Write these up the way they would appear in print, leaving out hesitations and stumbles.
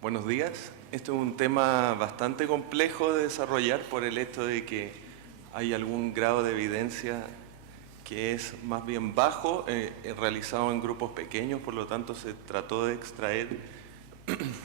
Buenos días. Este es un tema bastante complejo de desarrollar por el hecho de que hay algún grado de evidencia que es más bien bajo, realizado en grupos pequeños, por lo tanto se trató de extraer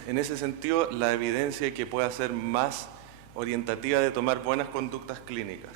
en ese sentido la evidencia que pueda ser más orientativa de tomar buenas conductas clínicas.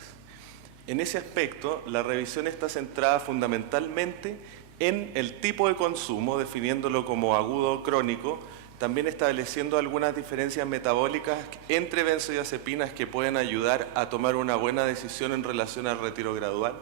En ese aspecto, la revisión está centrada fundamentalmente en el tipo de consumo, definiéndolo como agudo o crónico, también estableciendo algunas diferencias metabólicas entre benzodiazepinas que pueden ayudar a tomar una buena decisión en relación al retiro gradual.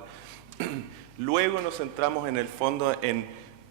Luego nos centramos en el fondo en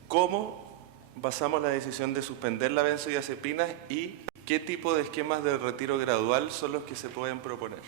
cómo basamos la decisión de suspender la benzodiazepina y qué tipo de esquemas de retiro gradual son los que se pueden proponer.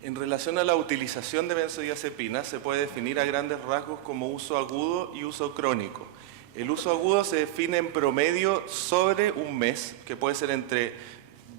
En relación a la utilización de benzodiazepinas, se puede definir a grandes rasgos como uso agudo y uso crónico. El uso agudo se define en promedio sobre un mes, que puede ser entre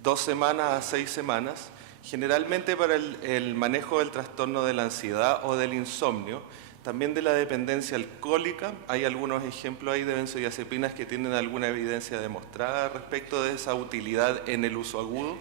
2 semanas a 6 semanas, generalmente para el manejo del trastorno de la ansiedad o del insomnio, también de la dependencia alcohólica. Hay algunos ejemplos ahí de benzodiazepinas que tienen alguna evidencia demostrada respecto de esa utilidad en el uso agudo.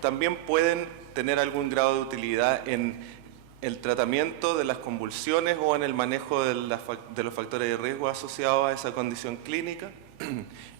También pueden tener algún grado de utilidad en el tratamiento de las convulsiones o en el manejo de los factores de riesgo asociados a esa condición clínica,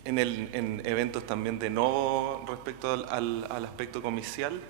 en eventos también de novo respecto al aspecto comicial,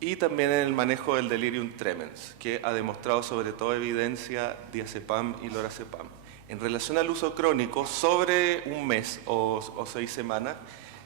y también en el manejo del delirium tremens, que ha demostrado sobre todo evidencia diazepam y lorazepam. En relación al uso crónico, sobre un mes o 6 semanas,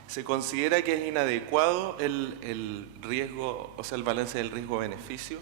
se considera que es inadecuado el riesgo, o sea, el balance del riesgo-beneficio,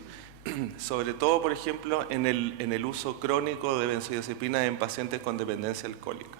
sobre todo, por ejemplo, en el uso crónico de benzodiazepinas en pacientes con dependencia alcohólica.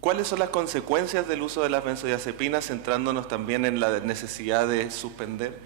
¿Cuáles son las consecuencias del uso de las benzodiazepinas, centrándonos también en la necesidad de suspender?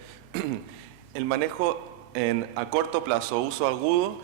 El manejo a corto plazo, uso agudo,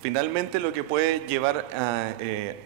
finalmente lo que puede llevar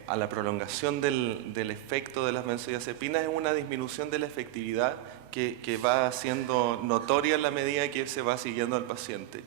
a la prolongación del efecto de las benzodiazepinas es una disminución de la efectividad que va siendo notoria en la medida que se va siguiendo al paciente.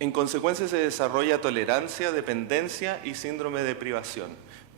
En consecuencia se desarrolla tolerancia, dependencia y síndrome de privación.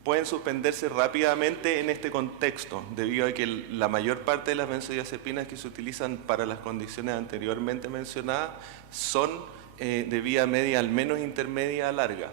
Pueden suspenderse rápidamente en este contexto, debido a que la mayor parte de las benzodiazepinas que se utilizan para las condiciones anteriormente mencionadas son de vía media, al menos intermedia a larga.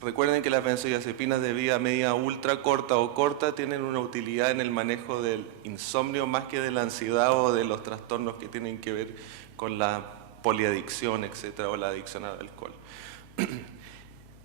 Recuerden que las benzodiazepinas de vía media ultra corta o corta tienen una utilidad en el manejo del insomnio más que de la ansiedad o de los trastornos que tienen que ver con la poliadicción, etcétera, o la adicción al alcohol.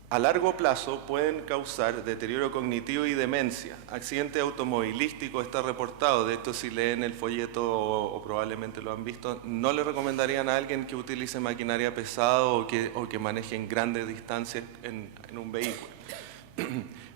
A largo plazo pueden causar deterioro cognitivo y demencia. Accidente automovilístico está reportado, de esto si leen el folleto o probablemente lo han visto, no le recomendarían a alguien que utilice maquinaria pesada o que maneje en grandes distancias en un vehículo.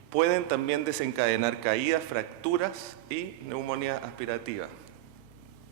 Pueden también desencadenar caídas, fracturas y neumonía aspirativa.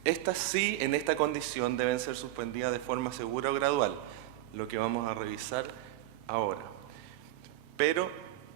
Estas sí, en esta condición, deben ser suspendidas de forma segura o gradual, lo que vamos a revisar ahora. Pero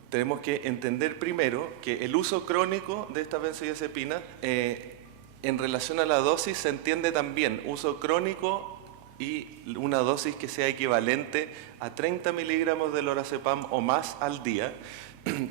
tenemos que entender primero que el uso crónico de estas benzodiazepinas, en relación a la dosis, se entiende también uso crónico y una dosis que sea equivalente a 30 miligramos de lorazepam o más al día,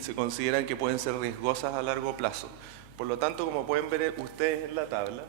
se consideran que pueden ser riesgosas a largo plazo. Por lo tanto, como pueden ver ustedes en la tabla,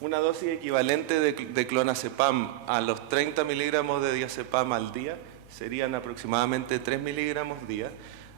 una dosis equivalente de clonazepam a los 30 miligramos de diazepam al día serían aproximadamente 3 miligramos día,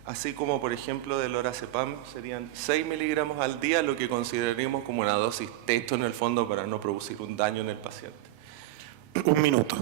así como, por ejemplo, de lorazepam serían 6 miligramos al día, lo que consideraríamos como una dosis techo en el fondo para no producir un daño en el paciente. Un minuto.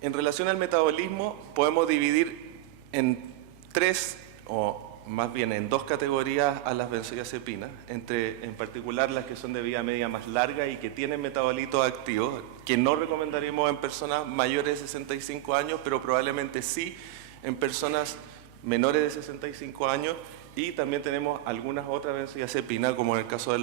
En relación al metabolismo, podemos dividir en 3, o más bien en 2 categorías a las benzodiazepinas, en particular las que son de vía media más larga y que tienen metabolitos activos, que no recomendaríamos en personas mayores de 65 años, pero probablemente sí en personas menores de 65 años, y también tenemos algunas otras benzodiazepinas, como en el caso del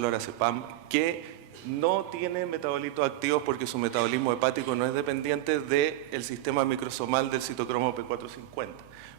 lorazepam, que no tiene metabolitos activos porque su metabolismo hepático no es dependiente del sistema microsomal del citocromo P450.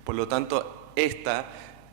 Por lo tanto, esta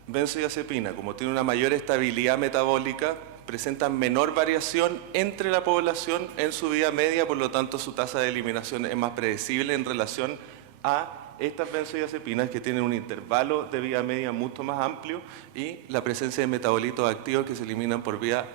benzodiazepina, como tiene una mayor estabilidad metabólica, presenta menor variación entre la población en su vida media, por lo tanto su tasa de eliminación es más predecible en relación a estas benzodiazepinas que tienen un intervalo de vida media mucho más amplio y la presencia de metabolitos activos que se eliminan por vía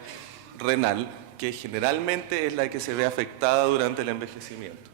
renal, que generalmente es la que se ve afectada durante el envejecimiento.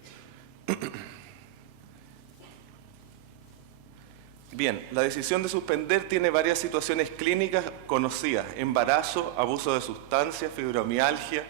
Bien, la decisión de suspender tiene varias situaciones clínicas conocidas: embarazo, abuso de sustancias, fibromialgia,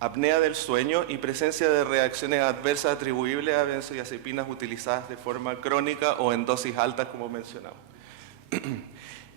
apnea del sueño y presencia de reacciones adversas atribuibles a benzodiazepinas utilizadas de forma crónica o en dosis altas, como mencionamos.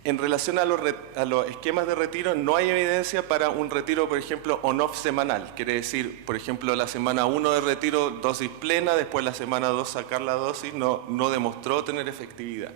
En relación a los esquemas de retiro, no hay evidencia para un retiro, por ejemplo, on-off semanal. Quiere decir, por ejemplo, la semana 1 de retiro, dosis plena, después la semana 2 sacar la dosis, no demostró tener efectividad.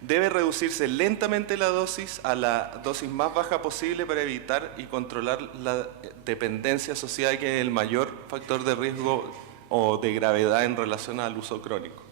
Debe reducirse lentamente la dosis a la dosis más baja posible para evitar y controlar la dependencia asociada, que es el mayor factor de riesgo o de gravedad en relación al uso crónico,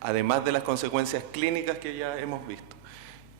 además de las consecuencias clínicas que ya hemos visto.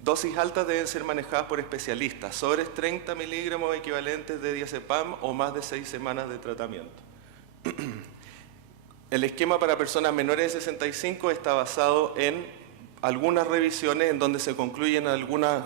Dosis altas deben ser manejadas por especialistas, sobre 30 miligramos equivalentes de diazepam o más de 6 semanas de tratamiento. El esquema para personas menores de 65 está basado en algunas revisiones en donde se concluyen algunas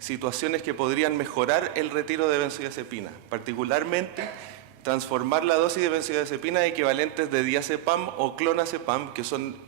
situaciones que podrían mejorar el retiro de benzodiazepina, particularmente transformar la dosis de benzodiazepina equivalentes de diazepam o clonazepam, que son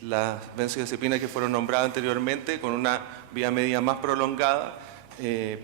las benzodiazepinas que fueron nombradas anteriormente, con una vida media más prolongada.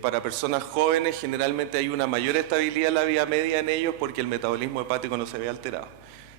Para personas jóvenes generalmente hay una mayor estabilidad en la vida media en ellos porque el metabolismo hepático no se ve alterado.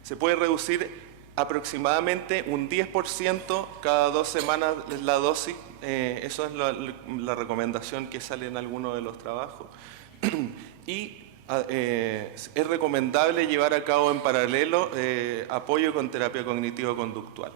Se puede reducir aproximadamente un 10% cada 2 semanas la dosis. Eso es la recomendación que sale en algunos de los trabajos. Y es recomendable llevar a cabo en paralelo apoyo con terapia cognitivo-conductual.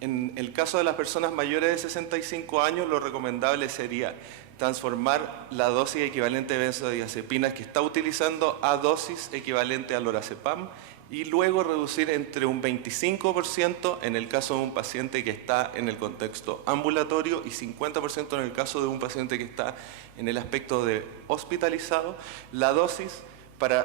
En el caso de las personas mayores de 65 años, lo recomendable sería transformar la dosis equivalente de benzodiazepinas que está utilizando a dosis equivalente a lorazepam y luego reducir entre un 25% en el caso de un paciente que está en el contexto ambulatorio y 50% en el caso de un paciente que está en el aspecto de hospitalizado, la dosis para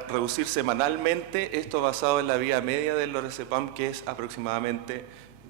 reducir semanalmente, esto basado en la vida media del lorazepam, que es aproximadamente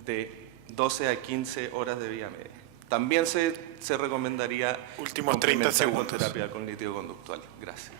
de 12 a 15 horas de vida media. También se recomendaría últimos 30 segundos con terapia cognitivo-conductual. Gracias.